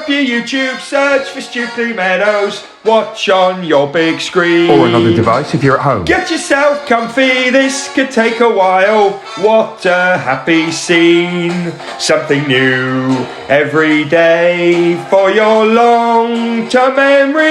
up your YouTube, search for Stukeley Meadows, watch on your big screen. Or another device if you're at home. Get yourself comfy, this could take a while. What a happy scene. Something new every day for your long-term memory.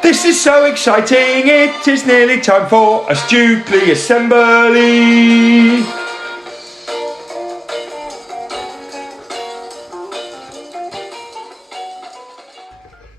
This is so exciting, it is nearly time for a Stukeley assembly.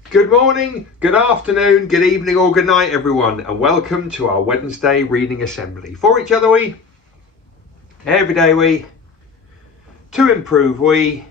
Good morning, good afternoon, good evening or good night everyone, and welcome to our Wednesday reading assembly. For each other we, every day we, to improve we,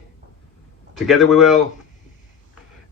together we will.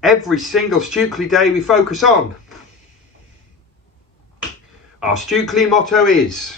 Every single Stukeley day we focus on. Our Stukeley motto is,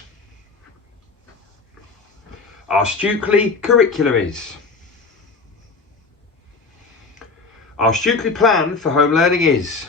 our Stukeley curriculum is, our Stukeley plan for home learning is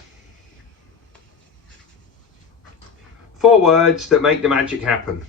4 words that make the magic happen.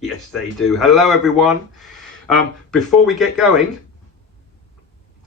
Yes, they do. Hello, everyone. Before we get going,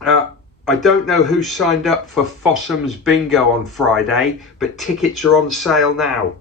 I don't know who signed up for Fossum's bingo on Friday, but tickets are on sale now.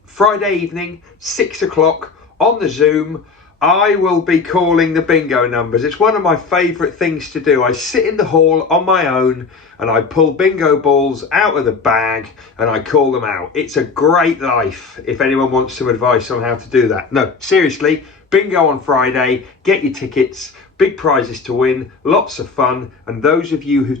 Friday evening, 6 o'clock on the Zoom. I will be calling the bingo numbers. It's one of my favourite things to do. I sit in the hall on my own and I pull bingo balls out of the bag and I call them out. It's a great life if anyone wants some advice on how to do that. No, seriously, bingo on Friday, get your tickets, big prizes to win, lots of fun. And those of you who've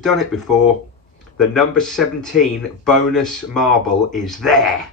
done it before, the number 17 bonus marble is there.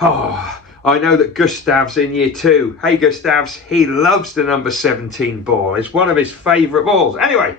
Oh, I know that Gustav's in year 2. Hey Gustav's, he loves the number 17 ball. It's one of his favourite balls. Anyway,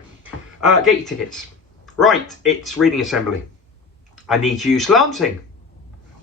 get your tickets. Right, it's reading assembly. I need you slanting.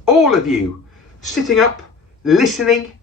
All of you sitting up, listening.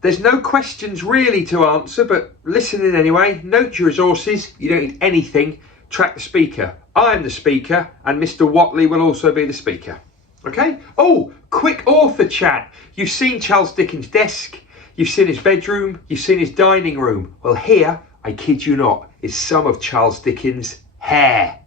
There's no questions really to answer, but listening anyway. Note your resources. You don't need anything. Track the speaker. I'm the speaker and Mr. Watley will also be the speaker. Okay? Oh, quick author chat. You've seen Charles Dickens' desk, you've seen his bedroom, you've seen his dining room. Well, here, I kid you not, is some of Charles Dickens' hair.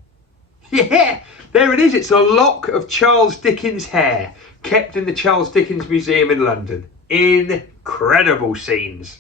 Yeah, there it is. It's a lock of Charles Dickens' hair kept in the Charles Dickens Museum in London. Incredible scenes.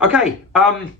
Okay, I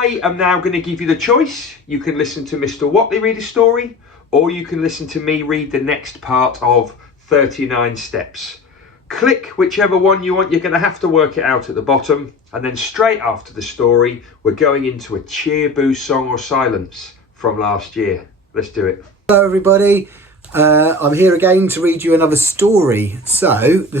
am now going to give you the choice. You can listen to Mr. Watley read a story, or you can listen to me read the next part of 39 steps. Click whichever one you want. You're going to have to work it out at the bottom. And then straight after the story, we're going into a cheer, boo, song or silence from last year. Let's do it. Hello everybody. I'm here again to read you another story. So the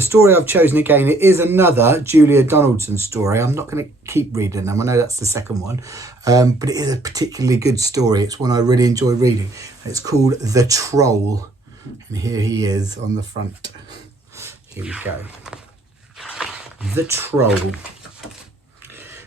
story I've chosen again, it is another Julia Donaldson story. I'm not going to keep reading them. I know that's the second one, but it is a particularly good story. It's one I really enjoy reading. It's called The Troll. And here he is on the front. Here we go. The Troll.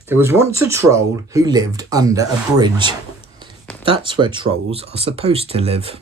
There was once a troll who lived under a bridge. That's where trolls are supposed to live.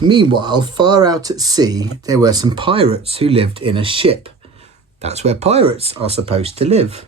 Meanwhile, far out at sea, there were some pirates who lived in a ship. That's where pirates are supposed to live.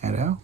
Hello?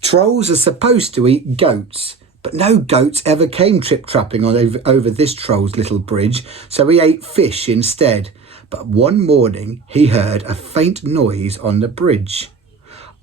Trolls are supposed to eat goats, but no goats ever came trip-trapping over this troll's little bridge, so he ate fish instead. But one morning he heard a faint noise on the bridge.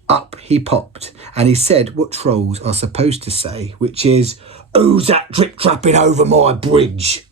Up he popped, and he said what trolls are supposed to say, which is, "Who's that trip-trapping over my bridge?"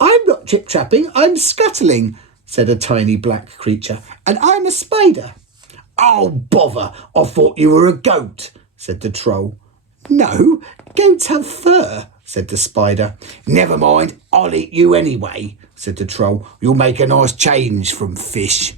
"I'm not trip-trapping, I'm scuttling," said a tiny black creature, "and I'm a spider." "Oh, bother, I thought you were a goat," said the troll. "No, goats have fur," said the spider. "Never mind, I'll eat you anyway," said the troll. "You'll make a nice change from fish."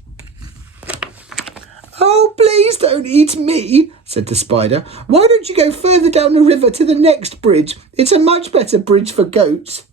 "Oh, please don't eat me," said the spider. "Why don't you go further down the river to the next bridge? It's a much better bridge for goats."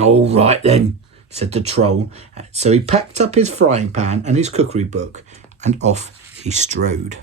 "All right then," said the troll. So he packed up his frying pan and his cookery book, and off he strode.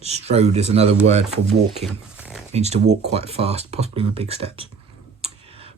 Strode is another word for walking. It means to walk quite fast, possibly with big steps.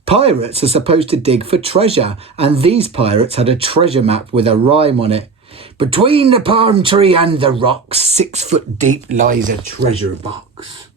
Pirates are supposed to dig for treasure, and these pirates had a treasure map with a rhyme on it. Between the palm tree and the rocks, 6 foot deep lies a treasure box.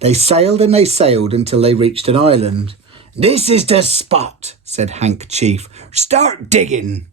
They sailed and they sailed until they reached an island. This is the spot, said Hank Chief. Start digging.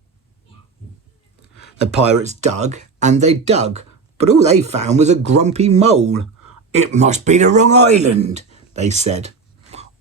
The pirates dug and they dug, but all they found was a grumpy mole. It must be the wrong island, they said.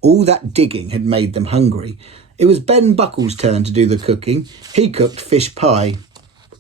All that digging had made them hungry. It was Ben Buckle's turn to do the cooking. He cooked fish pie.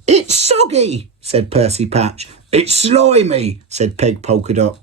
It's soggy, said Percy Patch. It's slimy, said Peg Polkadot.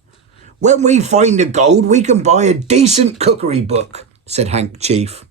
When we find the gold, we can buy a decent cookery book, said Hank Chief.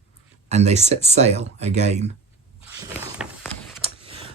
And they set sail again.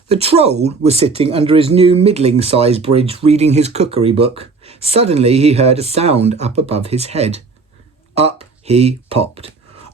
The Troll was sitting under his new middling-sized bridge reading his cookery book. Suddenly he heard a sound up above his head. Up he popped.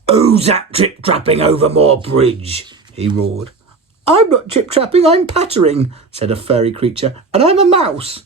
Who's that trip-trapping over my bridge? He roared. I'm not trip-trapping, I'm pattering, said a furry creature, and I'm a mouse.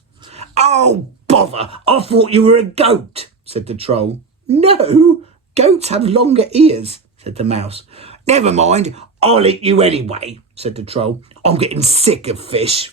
Oh, bother, I thought you were a goat, said the Troll. No, goats have longer ears, said the mouse. Never mind, I'll eat you anyway, said the Troll. I'm getting sick of fish.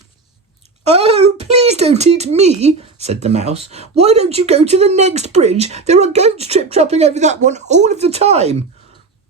Oh, please don't eat me, said the mouse. Why don't you go to the next bridge? There are goats trip-trapping over that one all of the time.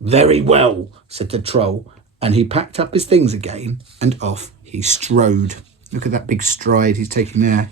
Very well, said the Troll, and he packed up his things again, and off he strode. Look at that big stride he's taking there,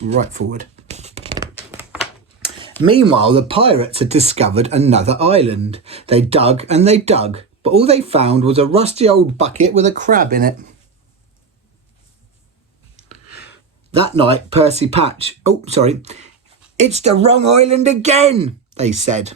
right forward. Meanwhile, the pirates had discovered another island. They dug and they dug, but all they found was a rusty old bucket with a crab in it. That night, Percy Patch... It's the wrong island again, they said.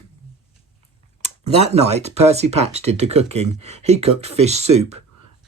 That night, Percy Patch did the cooking. He cooked fish soup.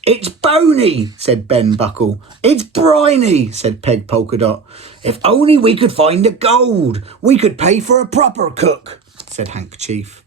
It's bony, said Ben Buckle. It's briny, said Peg Polkadot. If only we could find the gold. We could pay for a proper cook, said Hank Chief.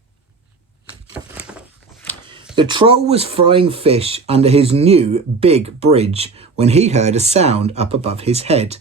The Troll was frying fish under his new big bridge when he heard a sound up above his head.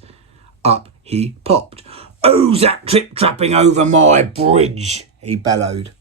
Up he popped. Who's that trip-trapping over my bridge? He bellowed.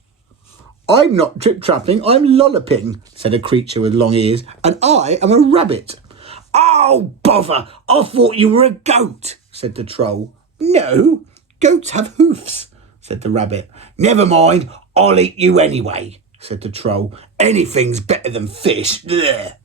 I'm not trip-trapping, I'm lolloping, said a creature with long ears, and I am a rabbit. Oh, bother, I thought you were a goat, said the Troll. No, goats have hoofs, said the rabbit. Never mind, I'll eat you anyway, said the Troll. Anything's better than fish. Blech.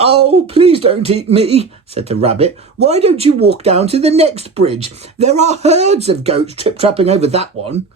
Oh, please don't eat me, said the rabbit. Why don't you walk down to the next bridge? There are herds of goats trip-trapping over that one.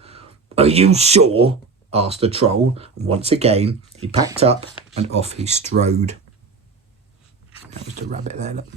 Are you sure? Asked the Troll, and once again he packed up and off he strode. That was the rabbit there, look.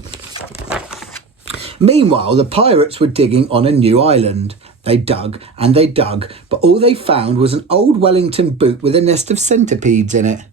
Meanwhile, the pirates were digging on a new island. They dug and they dug, but all they found was an old Wellington boot with a nest of centipedes in it.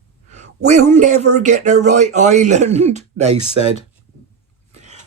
We'll never get the right island, they said.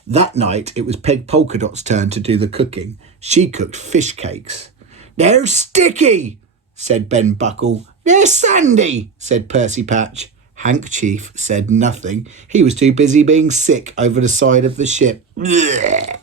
That night it was Peg Polkadot's turn to do the cooking. She cooked fish cakes. They're sticky, said Ben Buckle. They're sandy, said Percy Patch. Hank Chief said nothing. He was too busy being sick over the side of the ship. The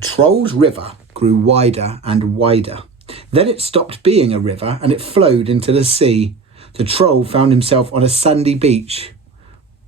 Troll's river grew wider and wider. Then it stopped being a river and it flowed into the sea. The Troll found himself on a sandy beach.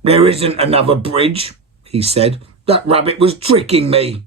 There isn't another bridge, he said. That rabbit was tricking me.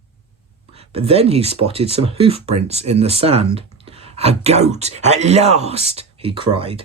But then he spotted some hoof prints in the sand. A goat, at last, he cried.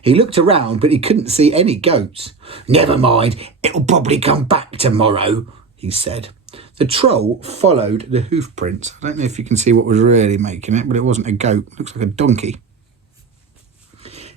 He looked around, but he couldn't see any goats. Never mind, it'll probably come back tomorrow, he said. The Troll followed the hoof prints. I don't know if you can see what was really making it, but it wasn't a goat. It looks like a donkey.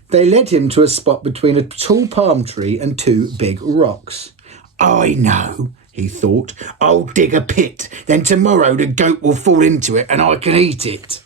They led him to a spot between a tall palm tree and 2 big rocks. I know, he thought. I'll dig a pit. Then tomorrow the goat will fall into it and I can eat it.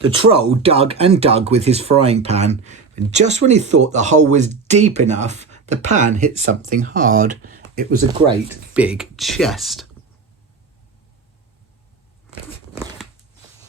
The Troll dug and dug with his frying pan, and just when he thought the hole was deep enough, the pan hit something hard. It was a great big chest.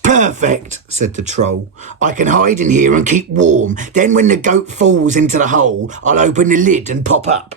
Perfect, said the Troll. I can hide in here and keep warm. Then when the goat falls into the hole, I'll open the lid and pop up.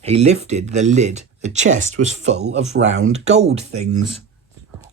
He lifted the lid. The chest was full of round gold things.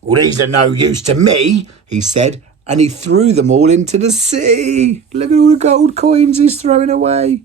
Well, these are no use to me, he said, and he threw them all into the sea. Look at all the gold coins he's throwing away.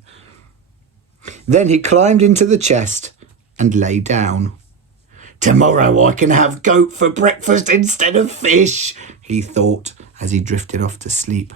Then he climbed into the chest and lay down. Tomorrow I can have goat for breakfast instead of fish, he thought as he drifted off to sleep.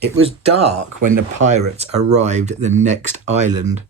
It was dark when the pirates arrived at the next island.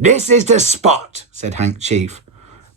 This is the spot, said Hank Chief.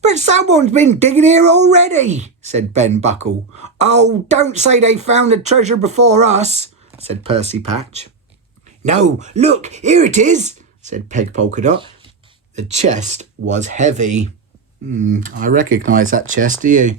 But someone's been digging here already, said Ben Buckle. Oh, don't say they found the treasure before us, said Percy Patch. No, look, here it is, said Peg Polkadot. The chest was heavy. I recognise that chest, do you?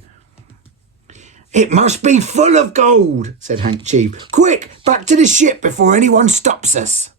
It must be full of gold, said Hank Chief. Quick, back to the ship before anyone stops us.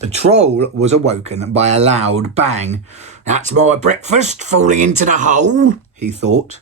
The troll was awoken by a loud bang. That's my breakfast falling into the hole, he thought.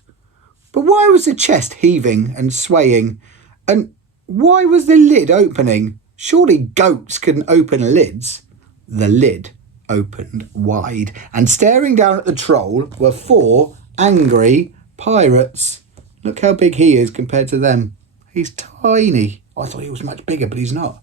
But why was the chest heaving and swaying? And why was the lid opening? Surely goats couldn't open lids. The lid opened wide, and staring down at the troll were 4 angry pirates. Look how big he is compared to them. He's tiny. I thought he was much bigger, but he's not.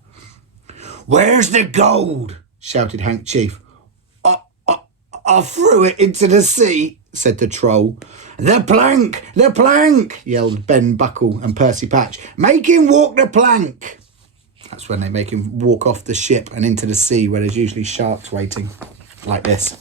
Where's the gold? Shouted Hank Chief. I threw it into the sea, said the troll. The plank! The plank! Yelled Ben Buckle and Percy Patch. Make him walk the plank! That's when they make him walk off the ship and into the sea where there's usually sharks waiting. Like this.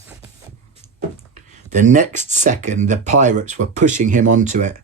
The next second, the pirates were pushing him onto it.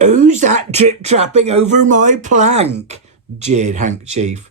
Who's that trip-trapping over my plank? Jeered Hank Chief.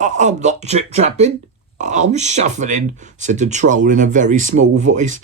I'm not trip-trapping. I'm shuffling, said the troll in a very small voice.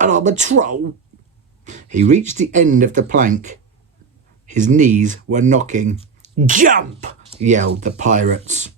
And I'm a troll. He reached the end of the plank. His knees were knocking. Jump! Yelled the pirates.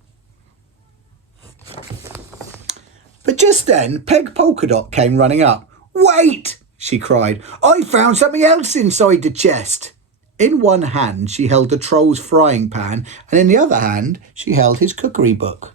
But just then, Peg Polkadot came running up. Wait! She cried. I found something else inside the chest. In one hand she held the troll's frying pan, and in the other hand she held his cookery book.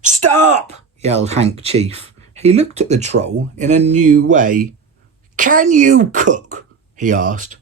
Stop! Yelled Hank Chief. He looked at the troll in a new way. Can you cook? He asked.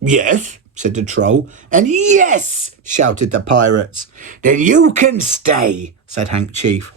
Yes, said the troll. And yes, shouted the pirates. Then you can stay, said Hank Chief.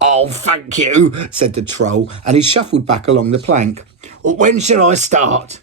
Oh, thank you, said the troll, and he shuffled back along the plank. When shall I start?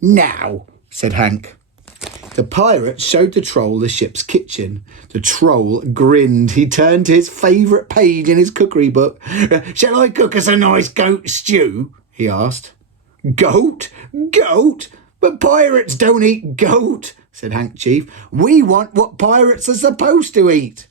Now, said Hank. The pirates showed the troll the ship's kitchen. The troll grinned. He turned to his favourite page in his cookery book. Shall I cook us a nice goat stew? He asked. Goat? Goat? But pirates don't eat goat, said Hank Chief. We want what pirates are supposed to eat.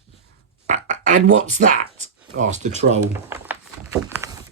And what's that? Asked the troll.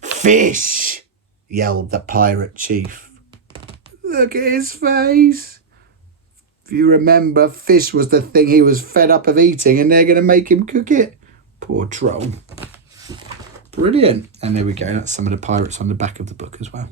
Fish, yelled the pirate chief. Look at his face. If you remember, fish was the thing he was fed up of eating, and they're going to make him cook it. Poor troll. Brilliant. And there we go. That's some of the pirates on the back of the book as well.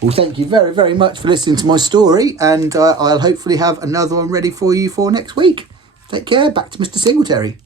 Well, thank you very, very much for listening to my story, and I'll hopefully have another one ready for you for next week. Take care. Back to Mr. Singletary.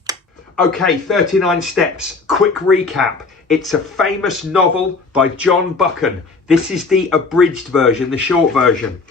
Okay, 39 Steps. Quick recap. It's a famous novel by John Buchan. This is the abridged version, the short version.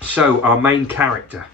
So, our main character,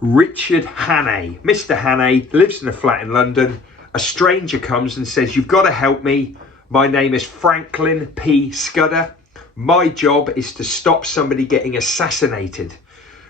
Richard Hannay. Mr. Hannay lives in a flat in London. A stranger comes and says, you've got to help me. My name is Franklin P. Scudder. My job is to stop somebody getting assassinated.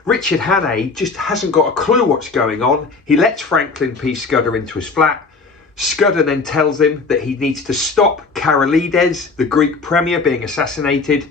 Richard Hannay just hasn't got a clue what's going on. He lets Franklin P. Scudder into his flat. Scudder then tells him that he needs to stop Karolides, the Greek premier, being assassinated.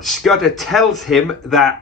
Scudder tells him that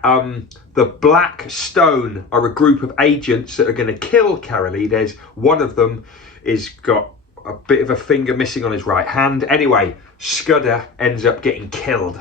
the Black Stone are a group of agents that are going to kill Karolides. One of them is got a bit of a finger missing on his right hand. Anyway, Scudder ends up getting killed,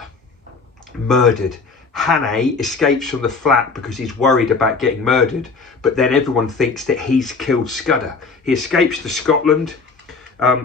murdered. Hannay escapes from the flat because he's worried about getting murdered, but then everyone thinks that he's killed Scudder. He escapes to Scotland,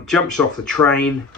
jumps off the train,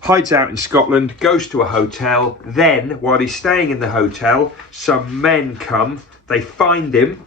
hides out in Scotland, goes to a hotel. Then, while he's staying in the hotel, some men come, they find him,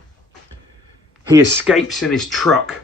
he escapes in his truck,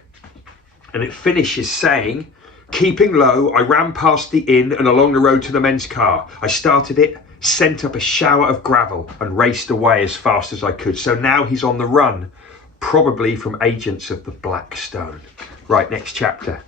and it finishes saying Keeping low, I ran past the inn and along the road to the men's car. I started it, sent up a shower of gravel and raced away as fast as I could. So now he's on the run, probably from agents of the Black Stone. Right, next chapter.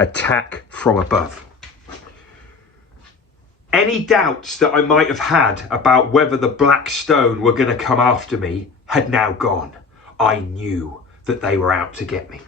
Attack from above. Any doubts that I might have had about whether the Black Stone were going to come after me had now gone. I knew that they were out to get me.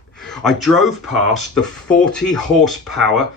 I drove the 40 horsepower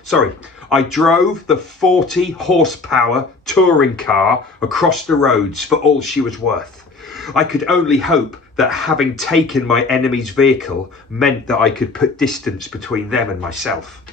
touring car across the roads for all she was worth. I could only hope that having taken my enemy's vehicle meant that I could put distance between them and myself.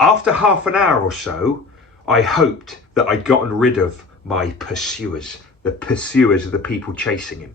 After half an hour or so, I hoped that I'd gotten rid of my pursuers. The pursuers are the people chasing him.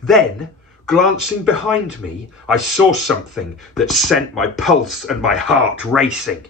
Then, glancing behind me, I saw something that sent my pulse and my heart racing.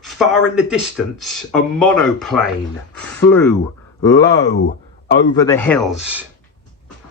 Far in the distance, a monoplane flew low over the hills.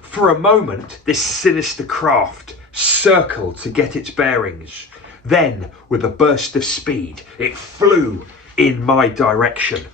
For a moment, this sinister craft circled to get its bearings. Then, with a burst of speed, it flew in my direction.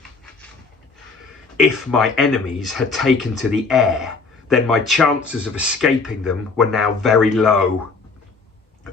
If my enemies had taken to the air, then my chances of escaping them were now very low.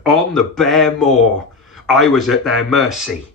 On the bare moor, I was at their mercy.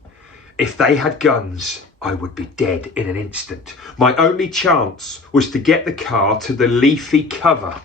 If they had guns, I would be dead in an instant. My only chance was to get the car to the leafy cover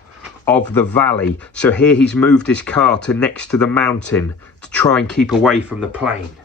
of the valley. So here he's moved his car to next to the mountain to try and keep away from the plane.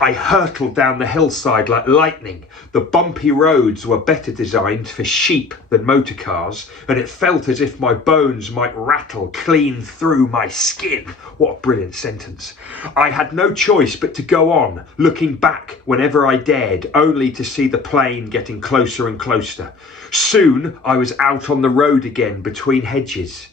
I hurtled down the hillside like lightning. The bumpy roads were better designed for sheep than motor cars, and it felt as if my bones might rattle clean through my skin. What a brilliant sentence. I had no choice but to go on, looking back whenever I dared, only to see the plane getting closer and closer. Soon I was out on the road again between hedges.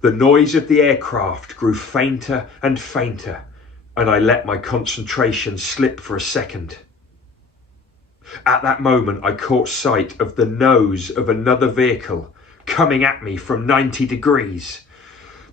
The noise of the aircraft grew fainter and fainter, and I let my concentration slip for a second. At that moment, I caught sight of the nose of another vehicle coming at me from 90 degrees.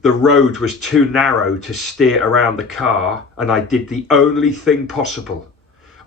The road was too narrow to steer around the car, and I did the only thing possible.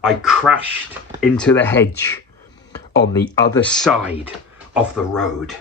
I crashed into the hedge on the other side of the road.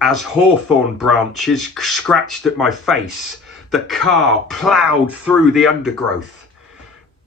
As hawthorn branches scratched at my face, the car ploughed through the undergrowth.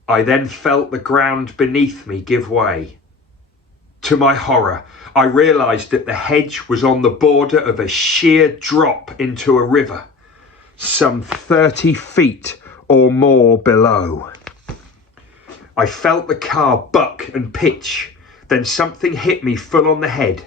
I then felt the ground beneath me give way. To my horror, I realised that the hedge was on the border of a sheer drop into a river, some 30 feet or more below. I felt the car buck and pitch, then something hit me full on the head.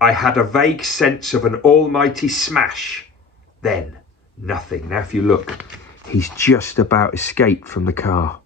I had a vague sense of an almighty smash. Then nothing. Now if you look, he's just about escaped from the car.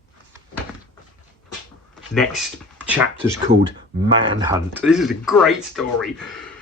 Next chapter's called Manhunt. This is a great story.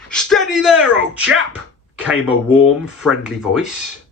"Steady there, old chap," came a warm, friendly voice.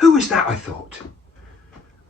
Who was that, I thought.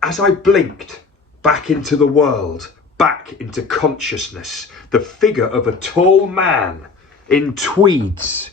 As I blinked back into the world, back into consciousness, the figure of a tall man in tweeds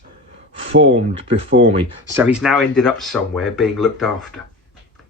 formed before me. So he's now ended up somewhere being looked after.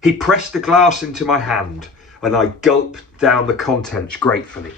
He pressed the glass into my hand and I gulped down the contents gratefully.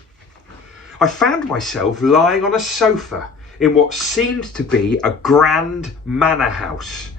I found myself lying on a sofa in what seemed to be a grand manor house.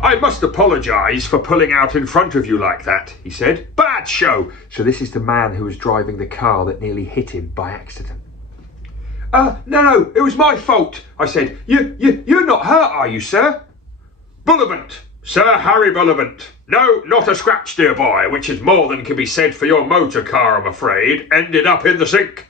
"I must apologise for pulling out in front of you like that," he said. "Bad show." So this is the man who was driving the car that nearly hit him by accident. No, it was my fault," I said. You're not hurt, are you, sir?" "Bullivant, Sir Harry Bullivant. No, not a scratch, dear boy, which is more than can be said for your motor car, I'm afraid. Ended up in the sink."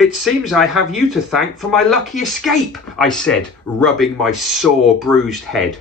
"It seems I have you to thank for my lucky escape," I said, rubbing my sore, bruised head.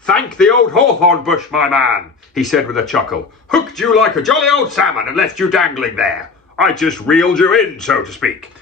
"Thank the old hawthorn bush, my man," he said with a chuckle. "Hooked you like a jolly old salmon and left you dangling there. I just reeled you in, so to speak."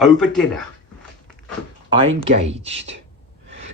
Over dinner, I engaged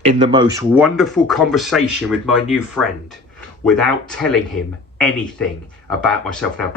in the most wonderful conversation with my new friend without telling him anything about myself. Now,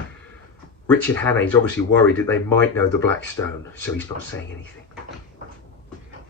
Richard Hannay is obviously worried that they might know the Black Stone, so he's not saying anything.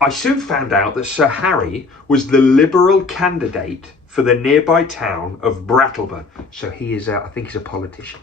I soon found out that Sir Harry was the Liberal candidate for the nearby town of Brattleburn. So he is, I think he's a politician.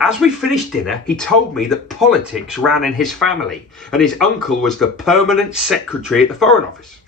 As we finished dinner, he told me that politics ran in his family and his uncle was the permanent secretary at the Foreign Office.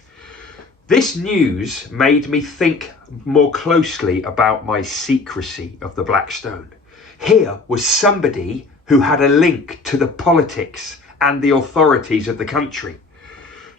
This news made me think more closely about my secrecy of the Black Stone. Here was somebody who had a link to the politics and the authorities of the country.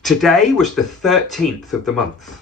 Today was the 13th of the month.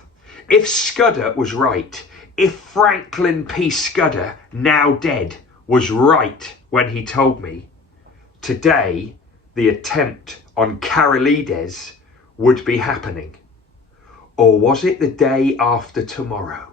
If Scudder was right, if Franklin P. Scudder, now dead, was right when he told me, today the attempt on Karolides would be happening. Or was it the day after tomorrow?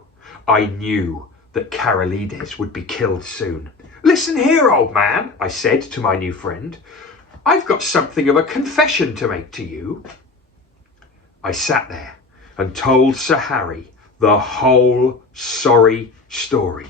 I knew that Karolides would be killed soon. Listen here, old man, I said to my new friend. I've got something of a confession to make to you. I sat there and told Sir Harry the whole sorry story.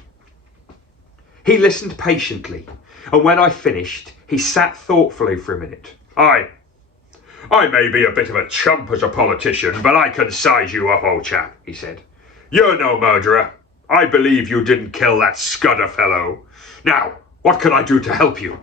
He listened patiently, and when I finished, he sat thoughtfully for a minute. I may be a bit of a chump as a politician, but I can size you up, old chap, he said. You're no murderer. I believe you didn't kill that Scudder fellow. Now, what can I do to help you?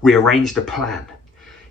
We arranged a plan.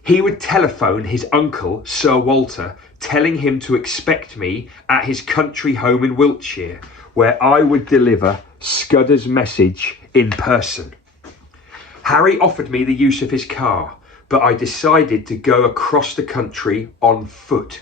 He would telephone his uncle, Sir Walter, telling him to expect me at his country home in Wiltshire, where I would deliver Scudder's message in person. Harry offered me the use of his car, but I decided to go across the country on foot.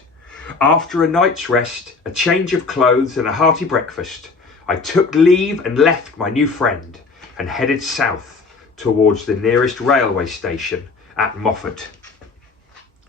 After a night's rest, a change of clothes and a hearty breakfast, I took leave and left my new friend and headed south towards the nearest railway station at Moffat.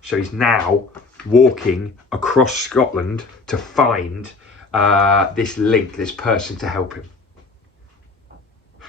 So he's now walking across Scotland to find this link, this person to help him.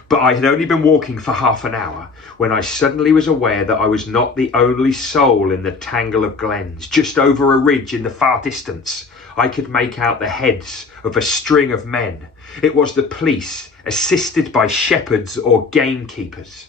But I had only been walking for half an hour when I suddenly was aware that I was not the only soul in the tangle of glens. Just over a ridge in the far distance, I could make out the heads of a string of men. It was the police, assisted by shepherds or gamekeepers.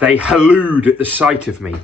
They hallooed at the sight of me,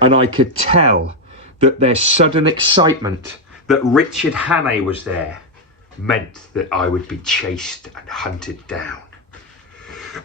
and I could tell that their sudden excitement that Richard Hannay was there meant that I would be chased and hunted down.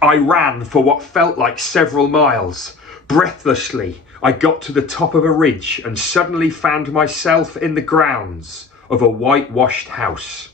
I ran for what felt like several miles. Breathlessly, I got to the top of a ridge and suddenly found myself in the grounds of a whitewashed house.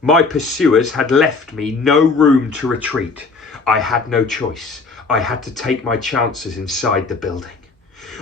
My pursuers had left me no room to retreat. I had no choice. I had to take my chances inside the building.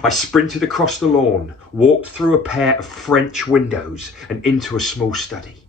I sprinted across the lawn, walked through a pair of French windows and into a small study.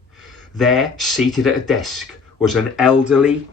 There, seated at a desk, was an elderly,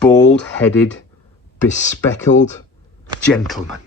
bald-headed, bespectacled gentleman.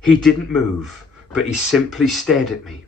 He didn't move, but he simply stared at me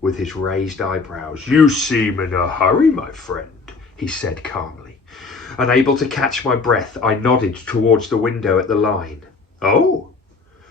with his raised eyebrows. You seem in a hurry, my friend, he said calmly. Unable to catch my breath, I nodded towards the window at the line. Oh,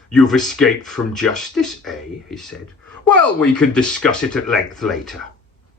you've escaped from justice, eh? He said. Well, we can discuss it at length later.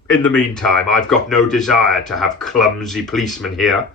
In the meantime, I've got no desire to have clumsy policemen here.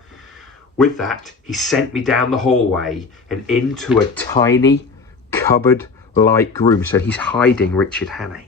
With that, he sent me down the hallway and into a tiny cupboard-like room. So he's hiding Richard Hannay.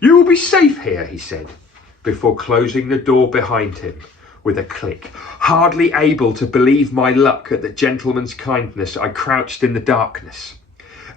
You will be safe here, he said, before closing the door behind him with a click. Hardly able to believe my luck at the gentleman's kindness, I crouched in the darkness.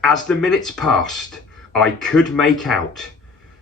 As the minutes passed, I could make out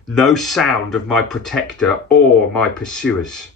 no sound of my protector or my pursuers.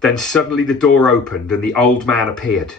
Then suddenly the door opened and the old man appeared.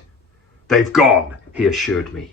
They've gone, he assured me.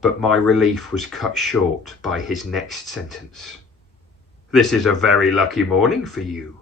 But my relief was cut short by his next sentence. This is a very lucky morning for you,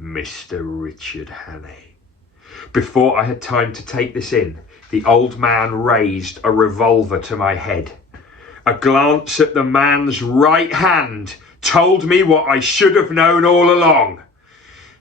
Mr. Richard Hannay. Before I had time to take this in, the old man raised a revolver to my head. A glance at the man's right hand told me what I should have known all along.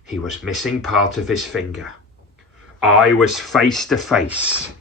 He was missing part of his finger. I was face to face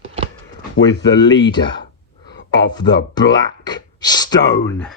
with the leader of the Black Stone.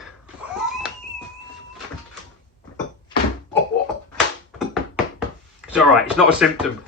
It's all right, it's not a symptom.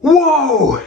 Whoa!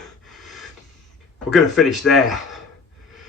We're going to finish there.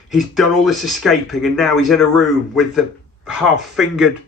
He's done all this escaping and now he's in a room with the half-fingered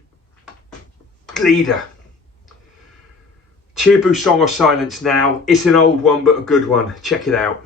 leader. Cheer, boo, song or silence now. It's an old one, but a good one. Check it out.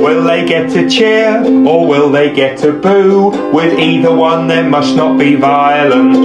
Will they get to cheer or will they get to boo? With either one there must not be violence.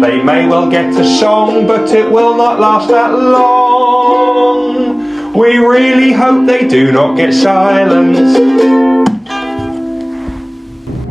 They may well get a song, but it will not last that long. We really hope they do not get silence.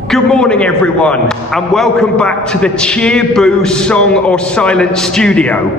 Good morning everyone, and welcome back to the Cheer, Boo, Song or Silence studio.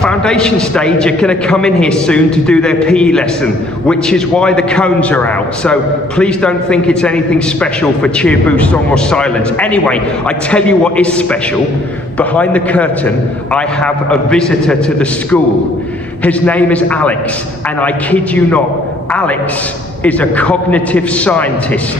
Foundation stage are going to come in here soon to do their PE lesson, which is why the cones are out. So please don't think it's anything special for Cheer, Boo, Song or Silence. Anyway, I tell you what is special. Behind the curtain, I have a visitor to the school. His name is Alex, and I kid you not, Alex is a cognitive scientist.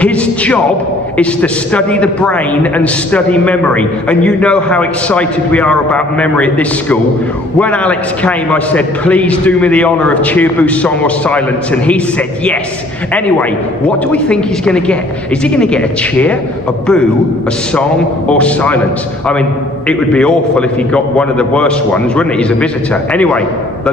His job is to study the brain and study memory, and you know how excited we are about memory at this school. When Alex came, I said, please do me the honour of Cheer, Boo, Song or Silence, and he said yes. Anyway, what do we think he's going to get? Is he going to get a cheer, a boo, a song or silence? I mean, it would be awful if he got one of the worst ones, wouldn't it? He's a visitor. Anyway, the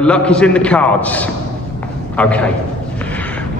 luck is in the cards. Okay.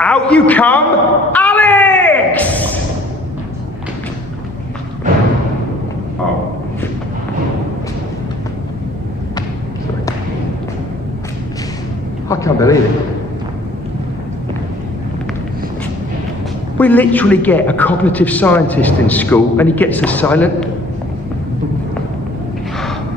Out you come, Alex! Oh. Sorry. I can't believe it. We literally get a cognitive scientist in school and he gets us silent.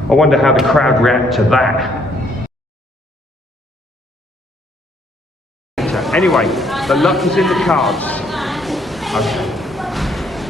I wonder how the crowd react to that. Anyway, the luck is in the cards. Okay.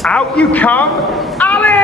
Out you come, Alex!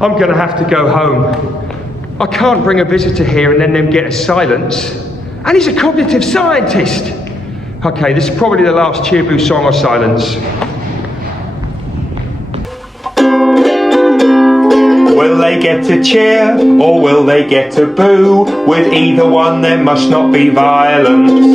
I'm gonna have to go home. I can't bring a visitor here and then them get a silence. And he's a cognitive scientist. Okay, this is probably the last Cheer, Boo, Song or Silence. Will they get to cheer or will they get to boo? With either one there must not be violence.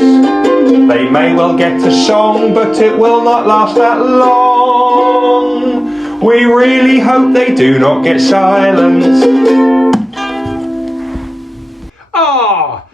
They may well get a song, but it will not last that long. We really hope they do not get silence. Ah,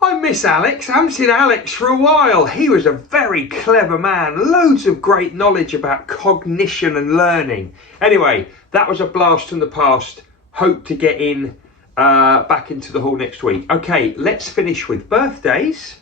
I miss Alex. I haven't seen Alex for a while. He was a very clever man. Loads of great knowledge about cognition and learning. Anyway, that was a blast from the past. Hope to get in back into the hall next week. Okay, let's finish with birthdays.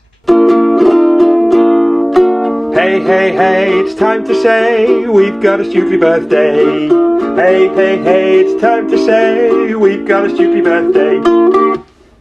Hey, hey, hey, it's time to say we've got a Stukeley birthday. Hey, hey, hey, it's time to say we've got a Stukeley birthday.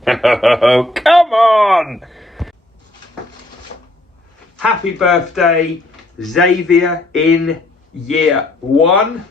Oh, come on! Happy birthday, Xavier in year 1.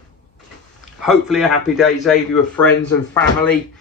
Hopefully a happy day, Xavier, with friends and family.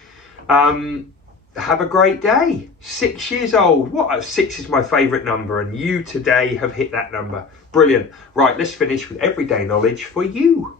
Have a great day. 6 years old. What? 6 is my favourite number, and you today have hit that number. Brilliant. Right, let's finish with everyday knowledge for you.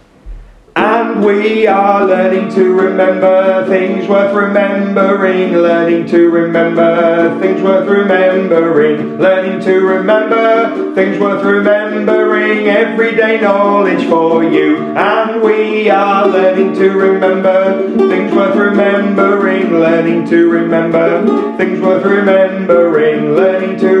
And we are learning to remember things worth remembering, learning to remember things worth remembering, learning to remember things worth remembering, everyday knowledge for you. And we are learning to remember things worth remembering, learning to remember things worth remembering, learning to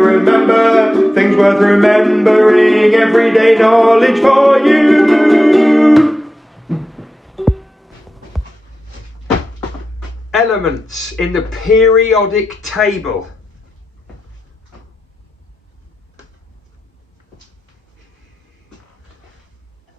remember things worth remembering, everyday knowledge for you. Elements in the periodic table.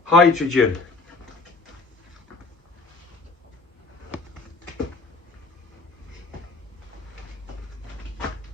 Hydrogen.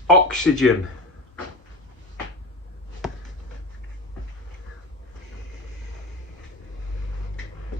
Oxygen.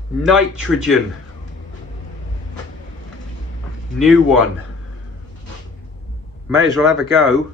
Nitrogen. New one. May as well have a go.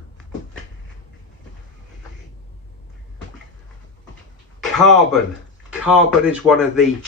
Carbon. Carbon is one of the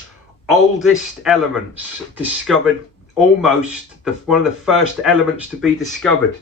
oldest elements discovered, almost one of the first elements to be discovered.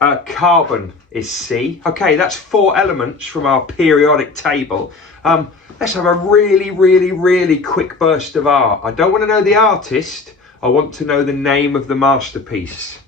Carbon is C. Okay, that's 4 elements from our periodic table. Let's have a really quick burst of art. I don't want to know the artist, I want to know the name of the masterpiece.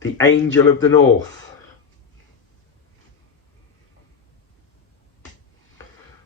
The Angel of the North.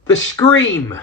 The Scream.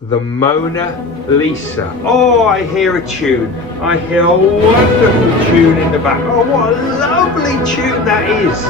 The Mona Lisa. Oh, I hear a tune. I hear a wonderful tune in the back. Oh, what a lovely tune that is.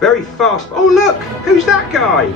Very fast. Oh, look, who's that guy?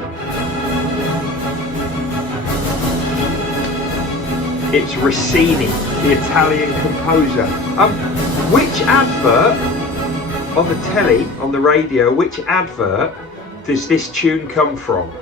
It's Rossini, the Italian composer. Which advert on the telly, on the radio, which advert does this tune come from?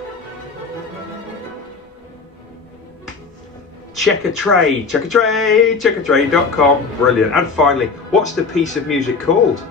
Checkatrade, checkatrade.com. Brilliant. And finally, what's the piece of music called?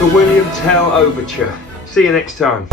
The William Tell Overture. See you next time.